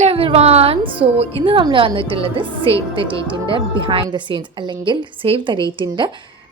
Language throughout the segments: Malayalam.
Hello everyone. സോ ഇന്ന് നമ്മൾ വന്നിട്ടുള്ളത് സേവ് ദ ഡേറ്റിൻ്റെ ബിഹൈൻഡ് ദ സീൻസ് അല്ലെങ്കിൽ സേവ് ദ ഡേറ്റിൻ്റെ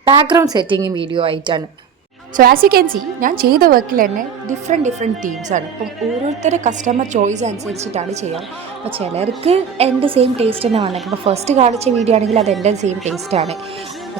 ബാക്ക്ഗ്രൗണ്ട് സെറ്റിംഗ് വീഡിയോ ആയിട്ടാണ്. So as you can see, ഞാൻ ചെയ്ത വർക്കിൽ തന്നെ ഡിഫറെൻറ്റ് ടീംസാണ്. അപ്പം ഓരോരുത്തരുടെ കസ്റ്റമർ ചോയ്സ് അനുസരിച്ചിട്ടാണ് ചെയ്യാം. അപ്പോൾ ചിലർക്ക് എൻ്റെ സെയിം ടേസ്റ്റ് തന്നെ വന്നേക്കാം. അപ്പോൾ ഫസ്റ്റ് കാണിച്ച വീഡിയോ ആണെങ്കിൽ അത് എൻ്റെ സെയിം ടേസ്റ്റാണ്.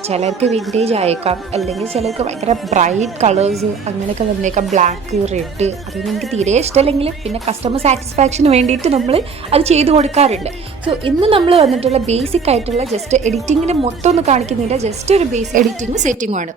ചിലർക്ക് വിൻറ്റേജ് അയക്കാം, അല്ലെങ്കിൽ ചിലർക്ക് ഭയങ്കര ബ്രൈറ്റ് കളേഴ്സ് അങ്ങനെയൊക്കെ വന്നേക്കാം, ബ്ലാക്ക്, റെഡ്. അതൊന്നും എനിക്ക് തീരെ ഇഷ്ടമല്ലെങ്കിൽ പിന്നെ കസ്റ്റമർ സാറ്റിസ്ഫാക്ഷന് വേണ്ടിയിട്ട് നമ്മൾ അത് ചെയ്ത് കൊടുക്കാറുണ്ട്. സോ ഇന്ന് നമ്മൾ വന്നിട്ടുള്ള ബേസിക് ആയിട്ടുള്ള ജസ്റ്റ് എഡിറ്റിങ്ങിൻ്റെ മൊത്തം ഒന്നും കാണിക്കുന്നില്ല, ജസ്റ്റ് ഒരു ബേസിക് എഡിറ്റിങ്ങും സെറ്റിങ്ങുമാണ്.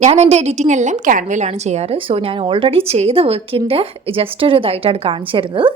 ഞാൻ എൻ്റെ എഡിറ്റിംഗ് എല്ലാം ക്യാൻവയിലാണ് ചെയ്യാറ്. സോ ഞാൻ ഓൾറെഡി ചെയ്ത വർക്കിൻ്റെ ജസ്റ്റ് ഒരു ഇതായിട്ടാണ് കാണിച്ചു തരുന്നത്.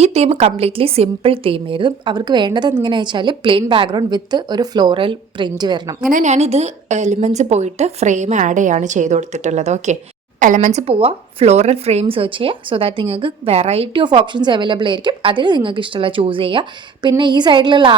ഈ തീം കംപ്ലീറ്റ്ലി സിമ്പിൾ തീമായിരുന്നു. അവർക്ക് വേണ്ടത് എങ്ങനെയാണെന്ന് വെച്ചാൽ പ്ലെയിൻ ബാക്ക്ഗ്രൗണ്ട് വിത്ത് ഒരു ഫ്ലോറൽ പ്രിൻറ്റ് വരണം. അങ്ങനെ ഞാനിത് എലിമെൻറ്റ്സ് പോയിട്ട് ഫ്രെയിം ആഡ് ചെയ്യാണ് ചെയ്ത് കൊടുത്തിട്ടുള്ളത്. ഓക്കെ, എലമെൻറ്റ്സ് പോവുക, ഫ്ലോറൽ ഫ്രെയിം സെർച്ച് ചെയ്യുക. സോ ദാറ്റ് നിങ്ങൾക്ക് വെറൈറ്റി ഓഫ് ഓപ്ഷൻസ് അവൈലബിൾ ആയിരിക്കും. അതിൽ നിങ്ങൾക്ക് ഇഷ്ടമുള്ള ചൂസ് ചെയ്യുക. പിന്നെ ഈ സൈഡിലുള്ള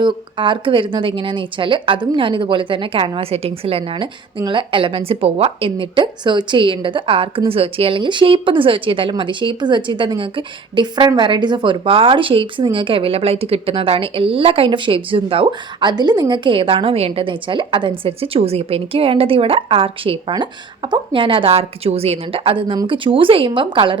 ആർക്ക് വരുന്നത് എങ്ങനെയാണെന്ന് വെച്ചാൽ അതും ഞാനിതുപോലെ തന്നെ ക്യാൻവാസ് സെറ്റിങ്സിൽ തന്നെയാണ്. നിങ്ങൾ എലമെൻറ്റ്സ് പോവുക, എന്നിട്ട് സെർച്ച് ചെയ്യേണ്ടത് ആർക്കെന്ന് സെർച്ച് ചെയ്യുക, അല്ലെങ്കിൽ ഷേപ്പ് എന്ന് സെർച്ച് ചെയ്താലും മതി. ഷേപ്പ് സെർച്ച് ചെയ്താൽ നിങ്ങൾക്ക് ഡിഫറെൻറ്റ് വെറൈറ്റീസ് ഓഫ് ഒരുപാട് ഷേപ്സ് നിങ്ങൾക്ക് അവൈലബിൾ ആയിട്ട് കിട്ടുന്നതാണ്. എല്ലാ കൈൻഡ് ഓഫ് ഷേപ്സും ഉണ്ടാവും. അതിൽ നിങ്ങൾക്ക് ഏതാണോ വേണ്ടതെന്ന് വെച്ചാൽ അതനുസരിച്ച് ചൂസ് ചെയ്യും. ഇപ്പോൾ എനിക്ക് വേണ്ടത് ഇവിടെ ആർക്ക് ഷേപ്പാണ്. അപ്പം ഞാനത് ആർക്ക് ചൂസ് ചെയ്യുന്നുണ്ട്. അത് നമുക്ക് ചൂസ് ചെയ്യുമ്പം കളർ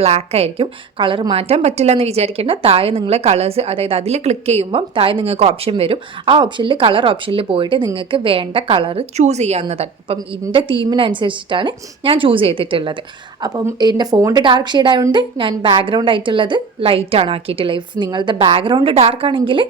ബ്ലാക്ക് ആയിരിക്കും. കളർ മാറ്റാൻ പറ്റില്ല എന്ന് വിചാരിക്കേണ്ട. താഴെ നിങ്ങളെ കളേഴ്സ്, അതായത് അതിൽ ക്ലിക്ക് ചെയ്യുമ്പം താഴെ നിങ്ങൾക്ക് ഓപ്ഷൻ വരും. ആ ഓപ്ഷനിൽ കളർ ഓപ്ഷനിൽ പോയിട്ട് നിങ്ങൾക്ക് വേണ്ട കളർ ചൂസ് ചെയ്യാവുന്നതാണ്. അപ്പം എൻ്റെ തീമിനനുസരിച്ചിട്ടാണ് ഞാൻ ചൂസ് ചെയ്തിട്ടുള്ളത്. അപ്പം എൻ്റെ ഫോണ്ട് ഡാർക്ക് ഷെയ്ഡ് ആയതുകൊണ്ട് ഞാൻ ബാക്ക്ഗ്രൗണ്ട് ആയിട്ടുള്ളത് ലൈറ്റാണ് ആക്കിയിട്ടുള്ളത്. ഇഫ് നിങ്ങളുടെ ബാക്ക്ഗ്രൗണ്ട് ഡാർക്ക് ആണെങ്കിൽ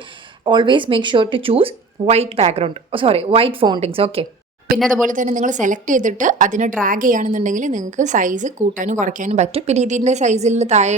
always make sure to choose white fonts. Okay, പിന്നെ അതുപോലെ തന്നെ നിങ്ങൾ സെലക്ട് ചെയ്തിട്ട് അതിനെ ഡ്രാഗ് ചെയ്യുകയാണെന്നുണ്ടെങ്കിൽ നിങ്ങൾക്ക് സൈസ് കൂട്ടാനും കുറയ്ക്കാനും പറ്റും. പിന്നെ ഇതിൻ്റെ സൈസിൽ താഴെ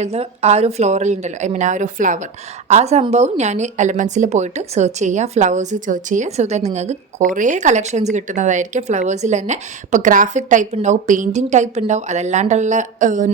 ആ ഒരു ഫ്ലോറൽ ഉണ്ടല്ലോ, ആ ഒരു ഫ്ലവർ, ആ സംഭവം ഞാൻ എലമെൻറ്റ്സിൽ പോയിട്ട് സെർച്ച് ചെയ്യുക, ഫ്ലവേഴ്സ് സെർച്ച് ചെയ്യുക. സോ ദാറ്റ് നിങ്ങൾക്ക് കുറേ കളക്ഷൻസ് കിട്ടുന്നതായിരിക്കും. ഫ്ലവേഴ്സിൽ തന്നെ ഇപ്പോൾ ഗ്രാഫിക് ടൈപ്പ് ഉണ്ടാവും, പെയിൻറ്റിങ് ടൈപ്പ് ഉണ്ടാവും, അതല്ലാണ്ടുള്ള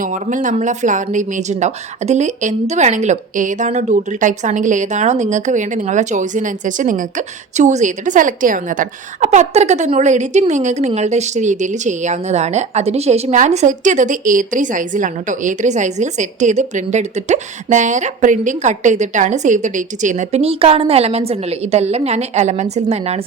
നോർമൽ നമ്മളെ ഫ്ലവറിൻ്റെ ഇമേജ് ഉണ്ടാവും. അതിൽ എന്ത് വേണമെങ്കിലും, ഏതാണോ ഡൂഡിൽ ടൈപ്സ് ആണെങ്കിൽ ഏതാണോ നിങ്ങൾക്ക് വേണ്ടി നിങ്ങളുടെ ചോയ്സിനനുസരിച്ച് നിങ്ങൾക്ക് ചൂസ് ചെയ്തിട്ട് സെലക്ട് ചെയ്യാവുന്നതാണ്. അപ്പോൾ അത്രയൊക്കെ തന്നെയുള്ള എഡിറ്റിംഗ് നിങ്ങൾക്ക് നിങ്ങളുടെ ഇഷ്ട രീതിയിൽ ചെയ്യാവുന്നതാണ്. അതിനുശേഷം ഞാൻ സെറ്റ് ചെയ്തത് A3 സൈസിലാണ് കേട്ടോ. A3 സൈസിൽ സെറ്റ് ചെയ്ത് പ്രിൻ്റ് എടുത്തിട്ട് നേരെ പ്രിൻറ്റിങ് കട്ട് ചെയ്തിട്ടാണ് സേവ് ദ ഡേറ്റ് ചെയ്യുന്നത്. പിന്നെ ഈ കാണുന്ന എലമെൻറ്റ്സ് ഉണ്ടല്ലോ, ഇതെല്ലാം ഞാൻ എലമെൻറ്റ്സിൽ നിന്നാണ്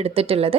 എടുത്തിട്ടുള്ളത്.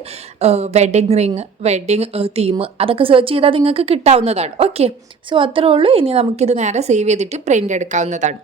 വെഡിങ് റിങ്, വെഡിങ് തീം, അതൊക്കെ സെർച്ച് ചെയ്താൽ നിങ്ങൾക്ക് കിട്ടാവുന്നതാണ്. ഓക്കെ, സോ അത്രേ ഉള്ളൂ. ഇനി നമുക്കിത് നേരെ സേവ് ചെയ്തിട്ട് പ്രിൻ്റ് എടുക്കാവുന്നതാണ്.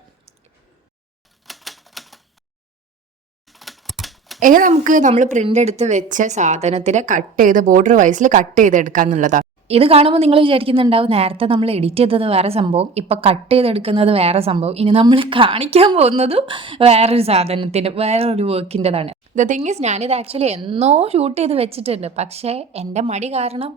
ഇനി നമുക്ക് നമ്മൾ പ്രിൻ്റ് എടുത്ത് വെച്ച സാധനത്തിനെ കട്ട് ചെയ്ത് ബോർഡർ വൈസിൽ കട്ട് ചെയ്തെടുക്കുക എന്നുള്ളതാണ്. ഇത് കാണുമ്പോൾ നിങ്ങൾ വിചാരിക്കുന്നുണ്ടാവും, നേരത്തെ നമ്മൾ എഡിറ്റ് ചെയ്തത് വേറെ സംഭവം, ഇപ്പം കട്ട് ചെയ്തെടുക്കുന്നത് വേറെ സംഭവം, ഇനി നമ്മൾ കാണിക്കാൻ പോകുന്നതും വേറൊരു സാധനത്തിൻ്റെ വേറൊരു വർക്കിൻ്റെതാണ്. ദ തിങ് ഈസ്, ഞാനിത് ആക്ച്വലി എന്നോ ഷൂട്ട് ചെയ്ത് വെച്ചിട്ടുണ്ട്. പക്ഷേ എൻ്റെ മടി കാരണം,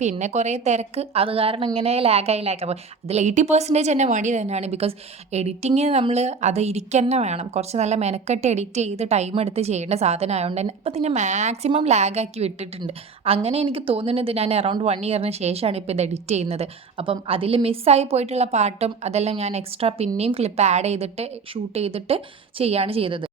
പിന്നെ കുറേ തിരക്ക്, അത് കാരണം ഇങ്ങനെ ലാഗായി അപ്പോൾ അതിൽ 80% എൻ്റെ മടി തന്നെയാണ്. ബിക്കോസ് എഡിറ്റിങ് നമ്മൾ അത് ഇരിക്കന്നെ വേണം. കുറച്ച് നല്ല മെനക്കെട്ട് എഡിറ്റ് ചെയ്ത് ടൈം എടുത്ത് ചെയ്യേണ്ട സാധനം ആയതുകൊണ്ട് തന്നെ അപ്പോൾ പിന്നെ മാക്സിമം ലാഗാക്കി വിട്ടിട്ടുണ്ട്. അങ്ങനെ എനിക്ക് തോന്നുന്നത് ഞാൻ അറൗണ്ട് 1 ഇയറിന് ശേഷമാണ് ഇപ്പോൾ ഇത് എഡിറ്റ് ചെയ്യുന്നത്. അപ്പം അതിൽ മിസ്സായി പോയിട്ടുള്ള പാട്ടും അതെല്ലാം ഞാൻ എക്സ്ട്രാ പിന്നെയും ക്ലിപ്പ് ആഡ് ചെയ്തിട്ട് ഷൂട്ട് ചെയ്തിട്ട് ചെയ്യാണ് ചെയ്തത്.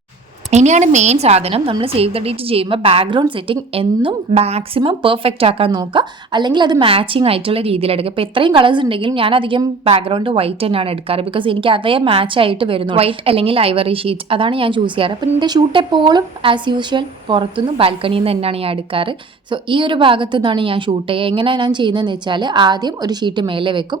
ഇനിയാണ് മെയിൻ സാധനം. നമ്മൾ സേവ് ദ ഡേറ്റ് ചെയ്യുമ്പോൾ ബാക്ക്ഗ്രൗണ്ട് സെറ്റിംഗ് എന്നും മാക്സിമം പെർഫെക്റ്റ് ആക്കാൻ നോക്കുക, അല്ലെങ്കിൽ അത് മാച്ചിങ് ആയിട്ടുള്ള രീതിയിൽ എടുക്കുക. ഇപ്പോൾ എത്രയും കളേഴ്സ് ഉണ്ടെങ്കിലും ഞാൻ അധികം ബാക്ക്ഗ്രൗണ്ട് വൈറ്റ് തന്നെയാണ് എടുക്കാറ്. ബിക്കോസ് എനിക്ക് അതേ മാച്ച് ആയിട്ട് വരുന്നു. വൈറ്റ് അല്ലെങ്കിൽ ഐവറി ഷീറ്റ്, അതാണ് ഞാൻ ചൂസ് ചെയ്യാറ്. അപ്പോൾ എൻ്റെ ഷൂട്ട് എപ്പോഴും ആസ് യൂഷ്വൽ പുറത്തുനിന്ന് ബാൽക്കണിയിൽ നിന്ന് തന്നെയാണ് ഞാൻ എടുക്കാറ്. സോ ഈ ഒരു ഭാഗത്തു നിന്നാണ് ഞാൻ ഷൂട്ട് ചെയ്യുക. എങ്ങനെ ഞാൻ ചെയ്യുന്നതെന്ന് വെച്ചാൽ, ആദ്യം ഒരു ഷീറ്റ് മേലെ വെക്കും,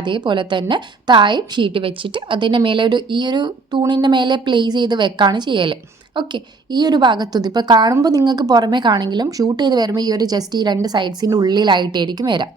അതേപോലെ തന്നെ താഴെയും ഷീറ്റ് വെച്ചിട്ട് അതിൻ്റെ മേലെ ഈ ഒരു തൂണിൻ്റെ മേലെ പ്ലേസ് ചെയ്ത് വെക്കാണ് ചെയ്യൽ. ഓക്കെ, ഈ ഒരു ഭാഗത്തുനിന്ന് ഇപ്പോൾ കാണുമ്പോൾ നിങ്ങൾക്ക് പുറമേ കാണെങ്കിലും ഷൂട്ട് ചെയ്ത് വരുമ്പോൾ ഈ ഒരു ജസ്റ്റ് ഈ 2 സൈഡ്സിൻ്റെ ഉള്ളിലായിട്ടായിരിക്കും വരാം.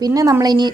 പിന്നെ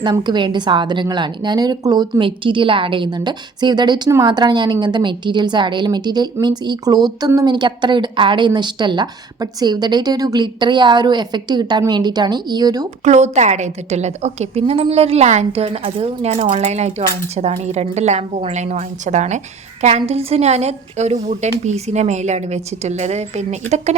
നമുക്ക് വേണ്ട സാധനങ്ങളാണ്. ഞാനൊരു ക്ലോത്ത് മെറ്റീരിയൽ ആഡ് ചെയ്യുന്നുണ്ട്. സേവ് ദ ഡേറ്റിന് മാത്രമാണ് ഞാൻ ഇങ്ങനത്തെ മെറ്റീരിയൽസ് ആഡ് ചെയ്യല്. മെറ്റീരിയൽ മീൻസ് ഈ ക്ലോത്തൊന്നും എനിക്ക് അത്ര ആഡ് ചെയ്യുന്ന ഇഷ്ടമല്ല. ബട്ട് സേവ് ദ ഡേറ്റ് ഒരു ഗ്ലിറ്ററി ആ ഒരു എഫക്റ്റ് കിട്ടാൻ വേണ്ടിയിട്ടാണ് ഈ ഒരു ക്ലോത്ത് ആഡ് ചെയ്തിട്ടുള്ളത്. ഓക്കെ, പിന്നെ നമ്മളൊരു ലാൻറ്റേൺ, അത് ഞാൻ ഓൺലൈനായിട്ട് വാങ്ങിച്ചതാണ്. ഈ 2 ലാമ്പ് ഓൺലൈൻ വാങ്ങിച്ചതാണ്. കാൻഡിൽസ് ഞാൻ ഒരു വുഡൻ പീസിൻ്റെ മേലാണ് വെച്ചിട്ടുള്ളത്. പിന്നെ ഇതൊക്കെ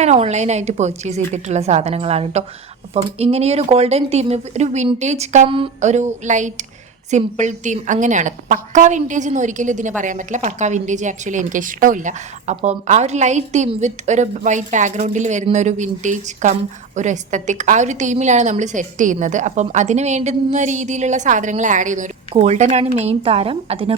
ഞാൻ ഓൺലൈനായിട്ട് പർച്ചേസ് ചെയ്തിട്ടുള്ള സാധനങ്ങളാണ് കേട്ടോ. അപ്പം ഇങ്ങനെ ഒരു ഗോൾഡൻ തീം, ഒരു വിൻറ്റേജ് കം ഒരു ലൈറ്റ് സിമ്പിൾ തീം അങ്ങനെയാണ്. പക്കാ വിൻറ്റേജ് എന്ന് ഒരിക്കലും ഇതിന് പറയാൻ പറ്റില്ല. പക്കാ വിൻറ്റേജ് ആക്ച്വലി എനിക്ക് ഇഷ്ടമില്ല. അപ്പം ആ ഒരു ലൈറ്റ് തീം വിത്ത് ഒരു വൈറ്റ് ബാക്ക്ഗ്രൗണ്ടിൽ വരുന്ന ഒരു വിൻറ്റേജ് കം ഒരു എസ്തറ്റിക് ആ ഒരു തീമിലാണ് നമ്മൾ സെറ്റ് ചെയ്യുന്നത്. അപ്പം അതിന് വേണ്ടുന്ന രീതിയിലുള്ള സാധനങ്ങൾ ആഡ് ചെയ്തു. ഒരു ഗോൾഡൻ ആണ് മെയിൻ താരം. അതിന്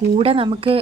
കൂടെ നമുക്ക്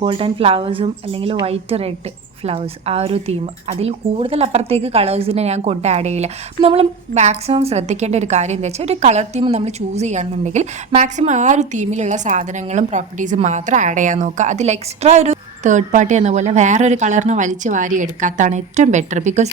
ഗോൾഡൻ ഫ്ലവേഴ്സും അല്ലെങ്കിൽ വൈറ്റ് റെഡ് ഫ്ലവേഴ്സ് ആ ഒരു തീം, അതിൽ കൂടുതൽ അപ്പുറത്തേക്ക് കളേഴ്സിനെ ഞാൻ കൊണ്ട് ആഡ് ചെയ്യില്ല. അപ്പം നമ്മൾ മാക്സിമം ശ്രദ്ധിക്കേണ്ട ഒരു കാര്യം എന്താ വെച്ചാൽ, ഒരു കളർ തീം നമ്മൾ ചൂസ് ചെയ്യുകയാണെന്നുണ്ടെങ്കിൽ മാക്സിമം ആ ഒരു തീമിലുള്ള സാധനങ്ങളും പ്രോപ്പർട്ടീസും മാത്രം ആഡ് ചെയ്യാൻ നോക്കുക. അതിൽ എക്സ്ട്രാ ഒരു തേർഡ് പാർട്ടി എന്ന പോലെ വേറൊരു കളറിനെ വലിച്ച് വാരി എടുക്കാത്തതാണ് ഏറ്റവും ബെറ്റർ. ബിക്കോസ്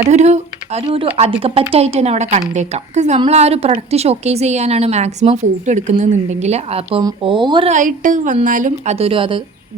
അതൊരു അധികപ്പറ്റായിട്ട് തന്നെ അവിടെ കണ്ടേക്കാം. ബിക്കോസ് നമ്മൾ ആ ഒരു പ്രൊഡക്റ്റ് ഷോക്കേസ് ചെയ്യാനാണ് മാക്സിമം ഫോട്ടോ എടുക്കുന്നതെന്നുണ്ടെങ്കിൽ അപ്പം ഓവറായിട്ട് വന്നാലും അത്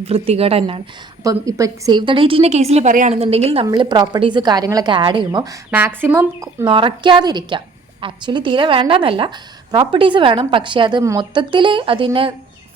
വൃത്തികേട് തന്നെയാണ്. അപ്പം ഇപ്പം സേവ് ദ ഡേറ്റിൻ്റെ കേസിൽ പറയുകയാണെന്നുണ്ടെങ്കിൽ നമ്മൾ പ്രോപ്പർട്ടീസ് കാര്യങ്ങളൊക്കെ ആഡ് ചെയ്യുമ്പോൾ മാക്സിമം നിറയ്ക്കാതെ ഇരിക്കാം. ആക്ച്വലി തീരെ വേണ്ടെന്നല്ല, പ്രോപ്പർട്ടീസ് വേണം, പക്ഷേ അത് മൊത്തത്തിൽ അതിനെ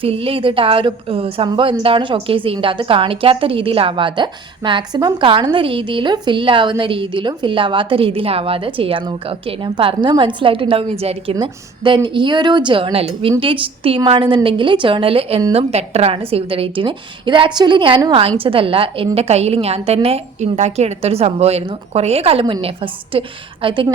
ഫില്ല് ചെയ്തിട്ട് ആ ഒരു സംഭവം എന്താണ് ഷോക്കേസ് ചെയ്യേണ്ടത് അത് കാണിക്കാത്ത രീതിയിലാവാതെ മാക്സിമം കാണുന്ന രീതിയിൽ ഫില്ലാവുന്ന രീതിയിലും ഫില്ലാവാത്ത രീതിയിലാവാതെ ചെയ്യാൻ നോക്കുക. ഓക്കെ, ഞാൻ പറഞ്ഞത് മനസ്സിലായിട്ടുണ്ടാവും വിചാരിക്കുന്നു. ദെൻ ഈ ഒരു ജേണൽ വിൻറ്റേജ് തീമാണെന്നുണ്ടെങ്കിൽ ജേണൽ എന്നും ബെറ്ററാണ് സേവ് ദ ഡേറ്റിന്. ഇത് ആക്ച്വലി ഞാൻ വാങ്ങിച്ചതല്ല, എൻ്റെ കയ്യിൽ ഞാൻ തന്നെ ഉണ്ടാക്കിയെടുത്തൊരു സംഭവമായിരുന്നു കുറേ കാലം മുന്നേ. ഫസ്റ്റ് ഐ തിങ്ക്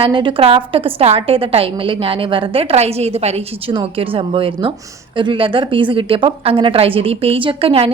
ഞാനൊരു ക്രാഫ്റ്റൊക്കെ സ്റ്റാർട്ട് ചെയ്ത ടൈമിൽ ഞാൻ വെറുതെ ട്രൈ ചെയ്ത് പരീക്ഷിച്ച് നോക്കിയൊരു സംഭവമായിരുന്നു. ഒരു ലെതർ പീസ് കിട്ടിയപ്പം അങ്ങനെ ട്രൈ ചെയ്ത് ഈ പേജൊക്കെ ഞാൻ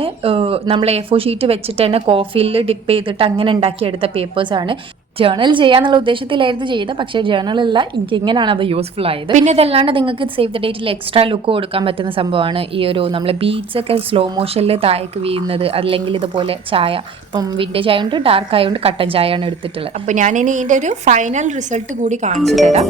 നമ്മൾ A4 ഷീറ്റ് വെച്ചിട്ട് തന്നെ കോഫിയിൽ ഡിപ്പ് ചെയ്തിട്ട് അങ്ങനെ ഉണ്ടാക്കിയെടുത്ത പേപ്പേഴ്സാണ്. ജേണൽ ചെയ്യാന്നുള്ള ഉദ്ദേശത്തിലായിരുന്നു ചെയ്തത്, പക്ഷേ ജേണലല്ല, എനിക്ക് ഇങ്ങനെയാണ് അത് യൂസ്ഫുൾ ആയത്. പിന്നെ ഇതല്ലാണ്ട് നിങ്ങൾക്ക് സേവ് ദ ഡേറ്റിൽ എക്സ്ട്രാ ലുക്ക് കൊടുക്കാൻ പറ്റുന്ന സംഭവമാണ് ഈ ഒരു നമ്മൾ ബീഡ്സ് ഒക്കെ സ്ലോ മോഷനിൽ താഴേക്ക് വീഴുന്നത്. അല്ലെങ്കിൽ ഇതുപോലെ ചായ, ഇപ്പം വിൻറ്റേജ് ആയതുകൊണ്ട് ഡാർക്ക് ആയതുകൊണ്ട് കട്ടൻ ചായയാണ് എടുത്തിട്ടുള്ളത്. അപ്പം ഞാനിനി ഇതിൻ്റെ ഒരു ഫൈനൽ റിസൾട്ട് കൂടി കാണിച്ചു തരാം.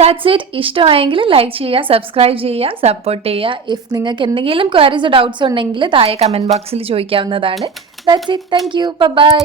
That's it. ഇഷ്ടമായെങ്കിൽ ലൈക്ക് ചെയ്യുക, സബ്സ്ക്രൈബ് ചെയ്യുക, സപ്പോർട്ട് ചെയ്യുക. ഇഫ് നിങ്ങൾക്ക് എന്തെങ്കിലും ക്വയറീസ് ഡൗട്ട്സ് ഉണ്ടെങ്കിൽ താഴെ കമൻറ്റ് ബോക്സിൽ ചോദിക്കാവുന്നതാണ്. That's it. Thank you. By.